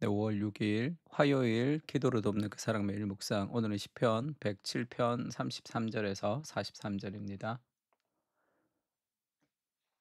네, 5월 6일 화요일 기도로 돕는 그 사랑 매일 묵상. 오늘은 시편 107편 33절에서 43절입니다.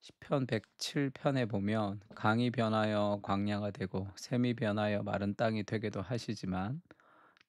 시편 107편에 보면 강이 변하여 광야가 되고 샘이 변하여 마른 땅이 되게도 하시지만,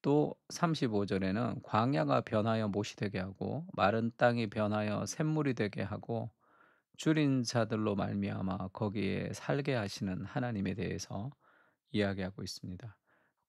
또 35절에는 광야가 변하여 못이 되게 하고 마른 땅이 변하여 샘물이 되게 하고 줄인 자들로 말미암아 거기에 살게 하시는 하나님에 대해서 이야기하고 있습니다.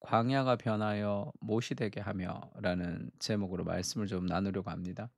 광야가 변하여 못이 되게 하며라는 제목으로 말씀을 좀 나누려고 합니다.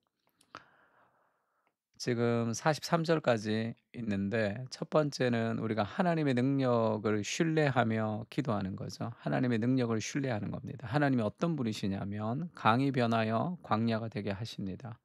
지금 43절까지 있는데, 첫 번째는 우리가 하나님의 능력을 신뢰하며 기도하는 거죠. 하나님의 능력을 신뢰하는 겁니다. 하나님이 어떤 분이시냐면 강이 변하여 광야가 되게 하십니다.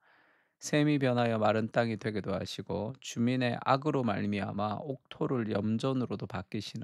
샘이 변하여 마른 땅이 되게도 하시고 주민의 악으로 말미암아 옥토를 염전으로도 바꾸실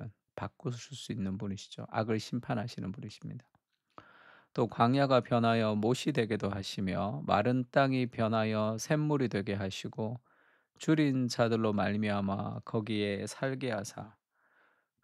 수 있는 분이시죠. 악을 심판하시는 분이십니다. 또 광야가 변하여 못이 되게도 하시며 마른 땅이 변하여 샘물이 되게 하시고 줄인 자들로 말미암아 거기에 살게 하사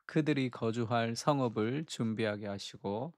그들이 거주할 성읍을 준비하게 하시고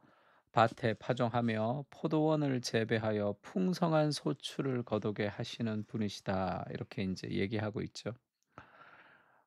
밭에 파종하며 포도원을 재배하여 풍성한 소출을 거두게 하시는 분이시다. 이렇게 이제 얘기하고 있죠.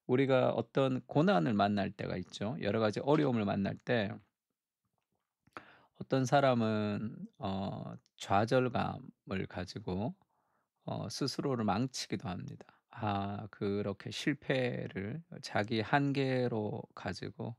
우리가 어떤 고난을 만날 때가 있죠. 여러 가지 어려움을 만날 때 어떤 사람은 좌절감을 가지고 스스로를 망치기도 합니다. 그렇게 실패를 자기 한계로 가지고,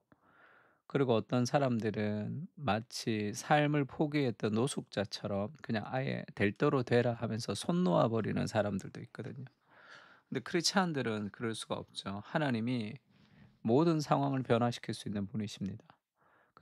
그리고 어떤 사람들은 마치 삶을 포기했던 노숙자처럼 그냥 아예 될 대로 되라 하면서 손 놓아 버리는 사람들도 있거든요. 근데 크리스찬들은 그럴 수가 없죠. 하나님이 모든 상황을 변화시킬 수 있는 분이십니다.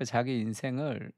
자기 인생을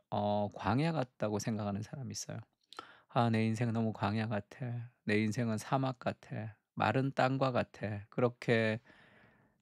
광야 같다고 생각하는 사람이 있어요. '내 인생은 너무 광야 같아. 내 인생은 사막 같아. 마른 땅과 같아.' 그렇게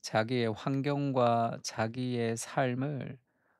자기의 환경과 자기의 삶을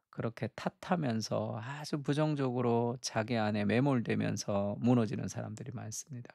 그렇게 탓하면서 아주 부정적으로 자기 안에 매몰되면서 무너지는 사람들이 많습니다.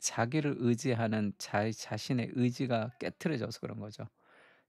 자기를 의지하는 자신의 의지가 깨트려져서 그런 거죠.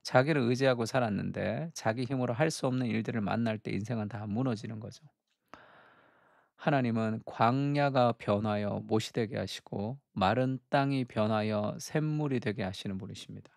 자기를 의지하고 살았는데 자기 힘으로 할 수 없는 일들을 만날 때 인생은 다 무너지는 거죠. 하나님은 광야가 변하여 못이 되게 하시고 마른 땅이 변하여 샘물이 되게 하시는 분이십니다.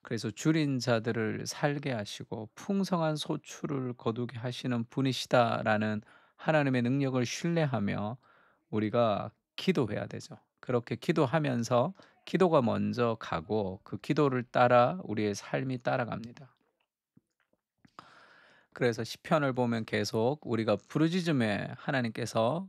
그래서 줄인 자들을 살게 하시고 풍성한 소출을 거두게 하시는 분이시다라는 하나님의 능력을 신뢰하며 우리가 기도해야 되죠. 그렇게 기도하면서 기도가 먼저 가고 그 기도를 따라 우리의 삶이 따라갑니다. 그래서 시편을 보면 계속 우리가 부르짖음에 하나님께서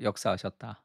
역사하셨다.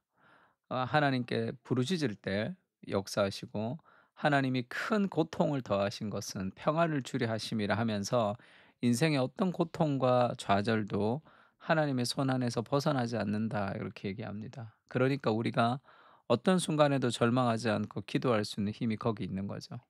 하나님께 부르짖을 때 역사하시고, 하나님이 큰 고통을 더하신 것은 평안을 주려 하심이라 하면서 인생의 어떤 고통과 좌절도 하나님의 손 안에서 벗어나지 않는다, 이렇게 얘기합니다. 그러니까 우리가 어떤 순간에도 절망하지 않고 기도할 수 있는 힘이 거기 있는 거죠.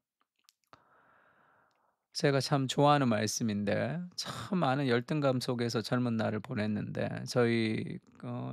제가 참 좋아하는 말씀인데, 참 많은 열등감 속에서 젊은 날을 보냈는데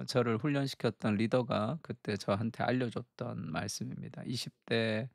저를 훈련시켰던 리더가 그때 저한테 알려줬던 말씀입니다. 20대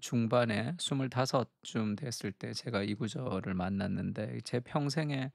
중반에 25쯤 됐을 때 제가 이 구절을 만났는데, 제 평생의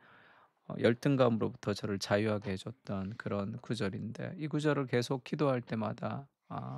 열등감으로부터 저를 자유하게 해 줬던 그런 구절인데, 이 구절을 계속 기도할 때마다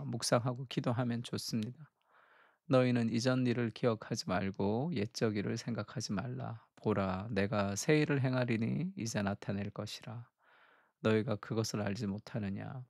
묵상하고 기도하면 좋습니다. "너희는 이전 일을 기억하지 말고 옛적 일을 생각하지 말라. 보라, 내가 새 일을 행하리니 이제 나타낼 것이라. 너희가 그것을 알지 못하느냐.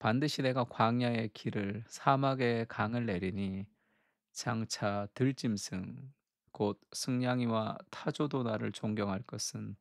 반드시 내가 광야의 길을 사막의 강을 내리니 장차 들짐승 곧 승냥이와 타조도 나를 존경할 것은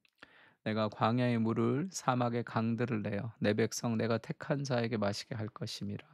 내가 광야의 물을 사막의 강들을 내어 내 백성 내가 택한 자에게 마시게 할 것임이라.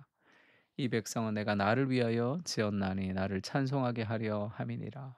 이 백성은 내가 나를 위하여 지었나니 나를 찬송하게 하려 함이니라.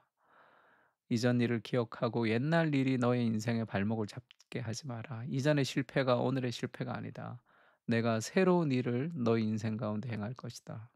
이전 일을 기억하고 옛날 일이 너의 인생의 발목을 잡게 하지 마라. 이전의 실패가 오늘의 실패가 아니다. 내가 새로운 일을 너의 인생 가운데 행할 것이다.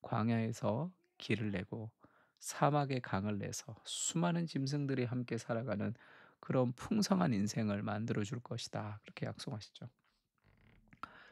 광야에서 길을 내고 사막의 강을 내서 수많은 짐승들이 함께 살아가는 그런 풍성한 인생을 만들어 줄 것이다. 그렇게 약속하시죠.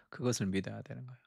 그것을 믿어야 되는 거예요.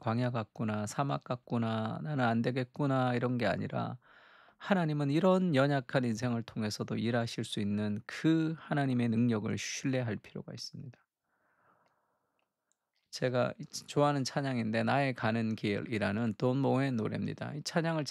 '광야 같구나. 사막 같구나. 나는 안 되겠구나.' 이런 게 아니라 하나님은 이런 연약한 인생을 통해서도 일하실 수 있는 그 하나님의 능력을 신뢰할 필요가 있습니다. 제가 좋아하는 찬양인데 나의 가는 길이라는 돈 모의 노래입니다. 이 찬양을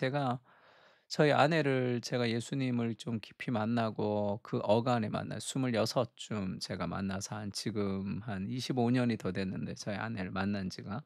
저희 아내를 제가 예수님을 좀 깊이 만나고 그 어간에 만나 26 쯤 제가 만나서 한 지금 한 25 년이 더 됐는데 저희 아내를 만난 지가.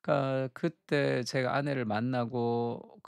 그러니까 그때 제가 아내를 만나고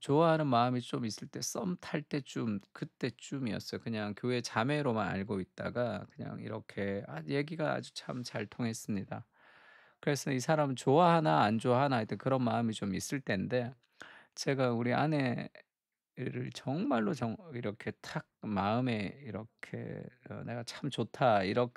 좋아하는 마음이 좀 있을 때 썸 탈 때쯤 그때쯤이었어요. 그냥 교회 자매로만 알고 있다가 그냥 이렇게 얘기가 아주 참 잘 통했습니다. 그래서 '이 사람 좋아하나 안 좋아하나.' 하여튼 그런 마음이 좀 있을 때인데 제가 우리 아내를 정말로 이렇게 탁 마음에 이렇게 '내가 참 좋다.' 이런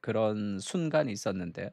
그런 순간이 있었는데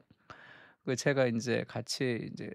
제가 인제 같이 인제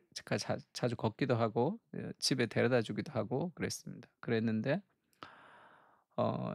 자주 걷기도 하고 집에 데려다 주기도 하고 그랬습니다. 그랬는데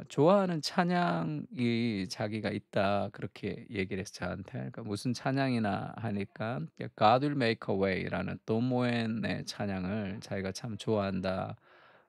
좋아하는 찬양이 자기가 있다 그렇게 얘기를 해서 저한테 그러니까 무슨 찬양이나 하니까 God will make a way라는 돈 모엔의 찬양을 자기가 참 좋아한다.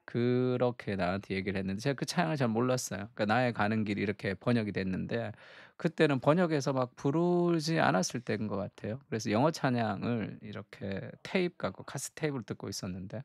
그렇게 나한테 얘기를 했는데 제가 그 찬양을 잘 몰랐어요. 그러니까 나의 가는 길이 이렇게 번역이 됐는데 그때는 번역해서 막 부르지 않았을 때인 것 같아요. 그래서 영어 찬양을 이렇게 테이프 갖고 카세트 테이프를 듣고 있었는데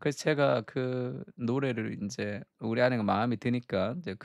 그래서 제가 그 노래를 인제 우리 아내가 마음에 드니까 인제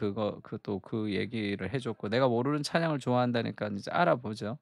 또 그 얘기를 해 줬고 내가 모르는 찬양을 좋아한다니까 이제 알아보죠.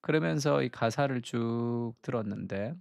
그러면서 이 가사를 쭉 들었는데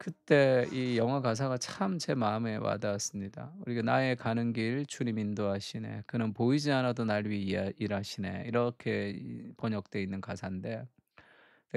그때 이 영어 가사가 참 제 마음에 와 닿았습니다. 우리가 "나의 가는 길 주님 인도하시네. 그는 보이지 않아도 날 위해 일하시네." 이렇게 번역되어 있는 가사인데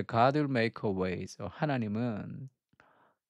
God will make a way죠. 하나님은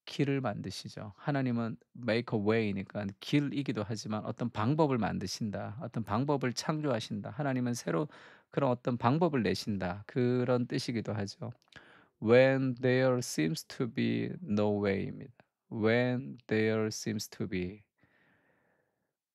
길을 만드시죠. 하나님은 make a way니까 길이기도 하지만 어떤 방법을 만드신다. 어떤 방법을 창조하신다. 하나님은 새로 그런 어떤 방법을 내신다. 그런 뜻이기도 하죠. When there seems to be no way입니다. When there seems to be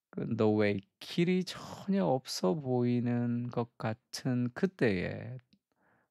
그 no way 길이 전혀 없어 보이는 것 같은 그때에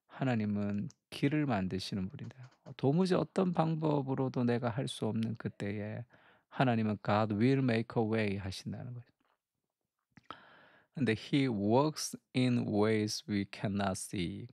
하나님은 길을 만드시는 분이다. 도무지 어떤 방법으로도 내가 할 수 없는 그때에 하나님은 God will make a way 하신다는 거죠. 근데 He works in ways we cannot see.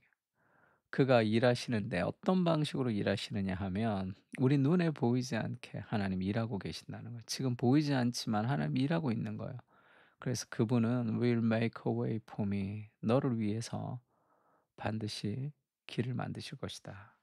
그가 일하시는데 어떤 방식으로 일하시느냐 하면 우리 눈에 보이지 않게 하나님이 일하고 계신다는 거예요. 지금 보이지 않지만 하나님이 일하고 있는 거예요. 그래서 그분은 will make a way for me. 너를 위해서 반드시 길을 만드실 것이다.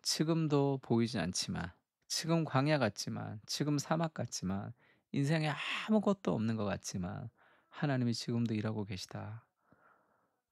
지금도 보이지 않지만, 지금 광야 같지만, 지금 사막 같지만, 인생에 아무것도 없는 것 같지만, 하나님이 지금도 일하고 계시다.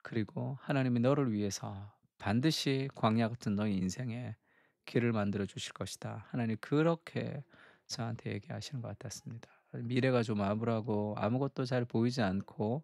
그리고 하나님이 너를 위해서 반드시 광야 같은 너의 인생에 길을 만들어 주실 것이다. 하나님 그렇게 저한테 얘기하시는 것 같았습니다. 미래가 좀 암울하고 아무것도 잘 보이지 않고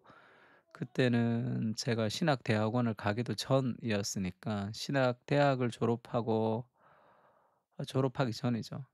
그때는 제가 신학대학원을 가기도 전이었으니까 신학대학을 졸업하기 전이죠.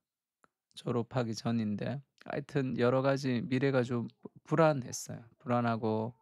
졸업하기 전인데 하여튼 여러 가지 미래가 좀 불안했어요. 불안하고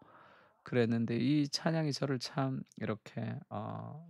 그랬는데 이 찬양이 저를 참 이렇게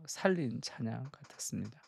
살린 찬양 같았습니다.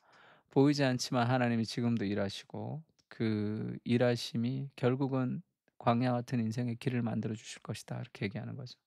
보이지 않지만 하나님이 지금도 일하시고 그 일하심이 결국은 광야 같은 인생의 길을 만들어 주실 것이다. 이렇게 얘기하는 거죠.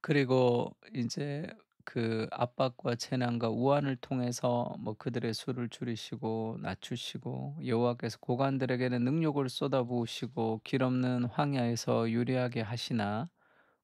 그리고 인제 그 압박과 재난과 우환을 통해서 뭐 그들의 수를 줄이시고 낮추시고 여호와께서 고관들에게는 능욕을 쏟아부으시고 길 없는 황야에서 유리하게 하시나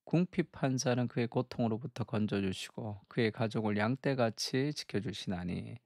궁핍한 자는 그의 고통으로부터 건져 주시고 그의 가족을 양떼같이 지켜 주시나니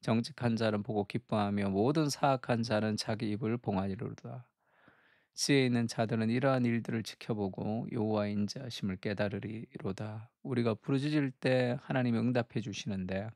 정직한 자는 보고 기뻐하며 모든 사악한 자는 자기 입을 봉하리로다. 지혜 있는 자들은 이러한 일들을 지켜보고 여호와의 인자하심을 깨달으리로다. 우리가 부르짖을 때 하나님이 응답해 주시는데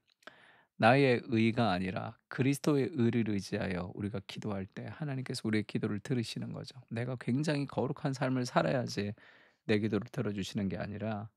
나의 의가 아니라 그리스도의 의를 의지하여 우리가 기도할 때 하나님께서 우리의 기도를 들으시는 거죠. 내가 굉장히 거룩한 삶을 살아야지 내 기도를 들어주시는 게 아니라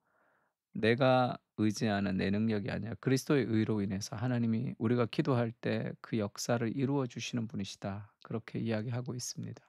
내가 의지하는 내 능력이 아니라 그리스도의 의로 인해서 하나님이 우리가 기도할 때 그 역사를 이루어 주시는 분이시다. 그렇게 이야기하고 있습니다.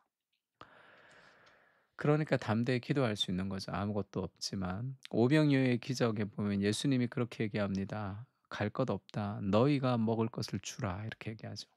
그러니까 담대히 기도할 수 있는 거죠. 아무것도 없지만. 오병이어의 기적에 보면 예수님이 그렇게 얘기합니다. 갈 것 없다. 너희가 먹을 것을 주라." 이렇게 얘기하죠.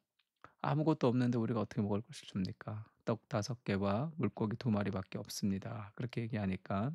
아무것도 없는데 우리가 어떻게 먹을 것을 줍니까? 떡 5 개와 물고기 2 마리밖에 없습니다. 그렇게 얘기하니까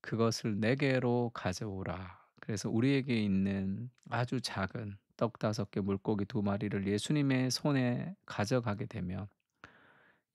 "그것을 내게로 가져오라." 그래서 우리에게 있는 아주 작은 떡 5 개, 물고기 2 마리를 예수님의 손에 가져가게 되면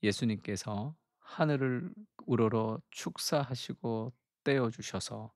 예수님께서 하늘을 우러러 축사하시고 떼어 주셔서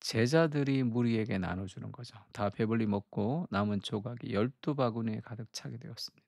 제자들이 무리에게 나눠 주는 거죠. 다 배불리 먹고 남은 조각이 12 바구니에 가득 차게 되었습니다.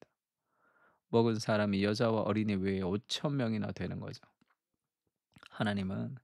먹은 사람이 여자와 어린이 외에 5천 명이나 되는 거죠. 하나님은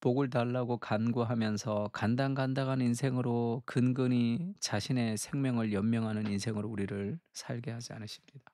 복을 달라고 간구하면서 간당간당한 인생으로 근근히 자신의 생명을 연명하는 인생으로 우리를 살게 하지 않으십니다.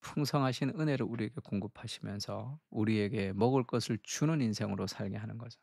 풍성하신 은혜를 우리에게 공급하시면서 우리에게 먹을 것을 주는 인생으로 살게 하는 거죠.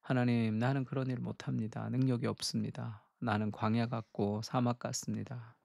하나님, 나는 그런 일 못합니다. 능력이 없습니다. 나는 광야 같고 사막 같습니다.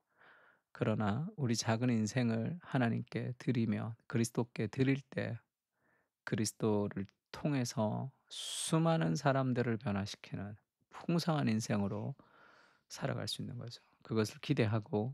그러나 우리 작은 인생을 하나님께 드리며 그리스도께 드릴 때 그리스도를 통해서 수많은 사람들을 변화시키는 풍성한 인생으로 살아갈 수 있는 거죠. 그것을 기대하고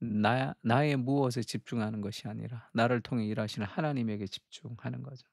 나의 무엇에 집중하는 것이 아니라 나를 통해 일하시는 하나님에게 집중하는 거죠.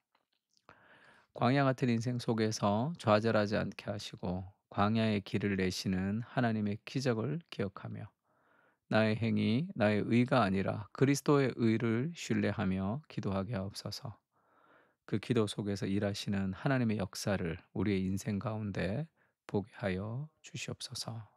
광야 같은 인생 속에서 좌절하지 않게 하시고 광야의 길을 내시는 하나님의 기적을 기억하며 나의 행위, 나의 의가 아니라 그리스도의 의를 신뢰하며 기도하게 하옵소서. 그 기도 속에서 일하시는 하나님의 역사를 우리의 인생 가운데 보게 하여 주시옵소서.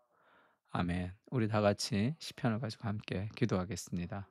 아멘. 우리 다 같이 시편을 가지고 함께 기도하겠습니다.